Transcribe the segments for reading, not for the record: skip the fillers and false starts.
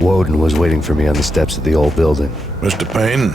Woden was waiting for me on the steps of the old building. Mr. Payne,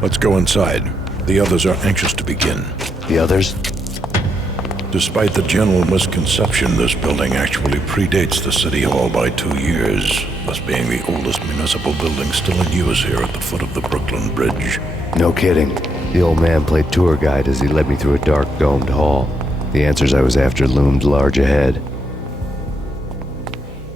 let's go inside. The others are anxious to begin. The others? Despite the general misconception, this building actually predates the City Hall by 2 years, thus being the oldest municipal building still in use here at the foot of the Brooklyn Bridge. No kidding. The old man played tour guide as he led me through a dark domed hall. The answers I was after loomed large ahead.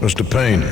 Mr. Payne,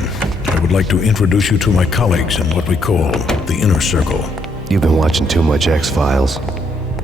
I would like to introduce you to my colleagues in what we call the Inner Circle. You've been watching too much X-Files.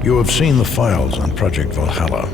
You have seen the files on Project Valhalla.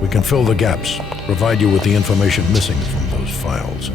We can fill the gaps, provide you with the information missing from those files.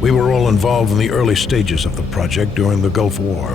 We were all involved in the early stages of the project during the Gulf War.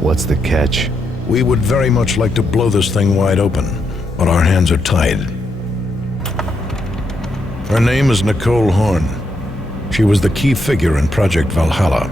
What's the catch? We would very much like to blow this thing wide open, but our hands are tied. Her name is Nicole Horn. She was the key figure in Project Valhalla.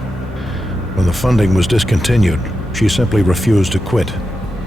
When the funding was discontinued, she simply refused to quit.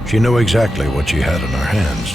She knew exactly what she had in her hands.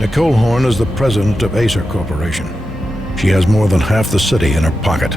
Nicole Horn is the president of Acer Corporation. She has more than half the city in her pocket.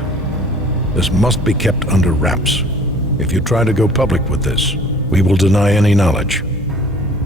This must be kept under wraps. If you try to go public with this, we will deny any knowledge.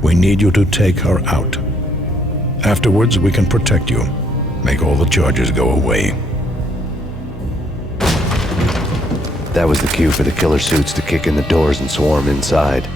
We need you to take her out. Afterwards, we can protect you, make all the charges go away. That was the cue for the killer suits to kick in the doors and swarm inside.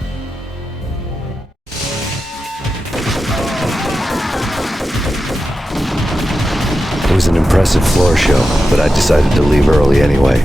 It was an impressive floor show, but I decided to leave early anyway.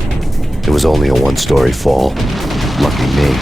It was only a one-story fall. Lucky me.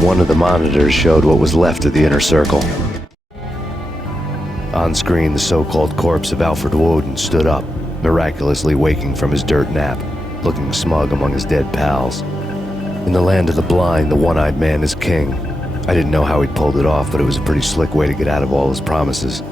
One of the monitors showed what was left of the Inner Circle. On screen, the so-called corpse of Alfred Woden stood up, miraculously waking from his dirt nap, looking smug among his dead pals. In the land of the blind, the one-eyed man is king. I didn't know how he'd pulled it off, but it was a pretty slick way to get out of all his promises.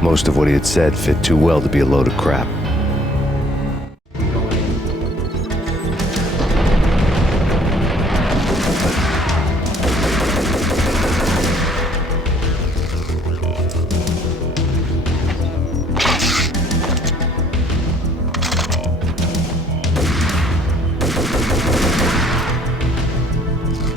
Most of what he had said fit too well to be a load of crap.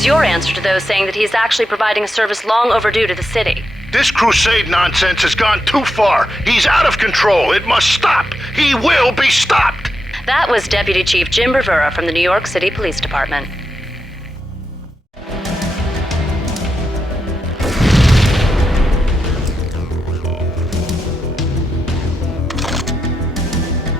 is your answer to those saying that he is actually providing a service long overdue to the city? This crusade nonsense has gone too far. He's out of control. It must stop. He will be stopped. That was Deputy Chief Jim Bravura from the New York City Police Department.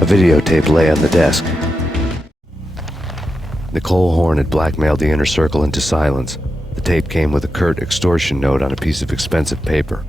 A videotape lay on the desk. Nicole Horn had blackmailed the inner circle into silence. The tape came with a curt extortion note on a piece of expensive paper.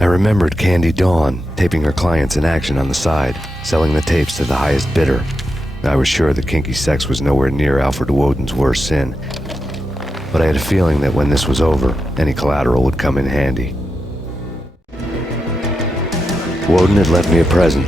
I remembered Candy Dawn taping her clients in action on the side, selling the tapes to the highest bidder. I was sure that kinky sex was nowhere near Alfred Woden's worst sin, but I had a feeling that when this was over, any collateral would come in handy. Woden had left me a present.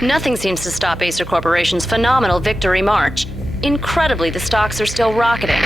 Nothing seems to stop Acer Corporation's phenomenal victory march. Incredibly, the stocks are still rocketing.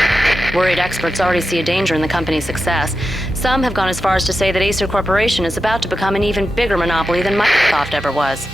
Worried experts already see a danger in the company's success. Some have gone as far as to say that Acer Corporation is about to become an even bigger monopoly than Microsoft ever was.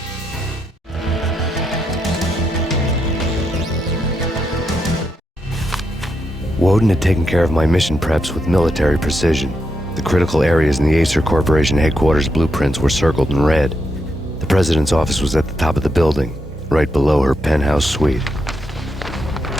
Woden had taken care of my mission preps with military precision. The critical areas in the Acer Corporation headquarters blueprints were circled in red. The president's office was at the top of the building, right below her penthouse suite.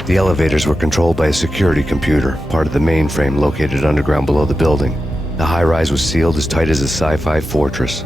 The elevators were controlled by a security computer, part of the mainframe located underground below the building. The high-rise was sealed as tight as a sci-fi fortress.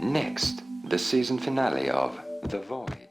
Next, the season finale of The Void.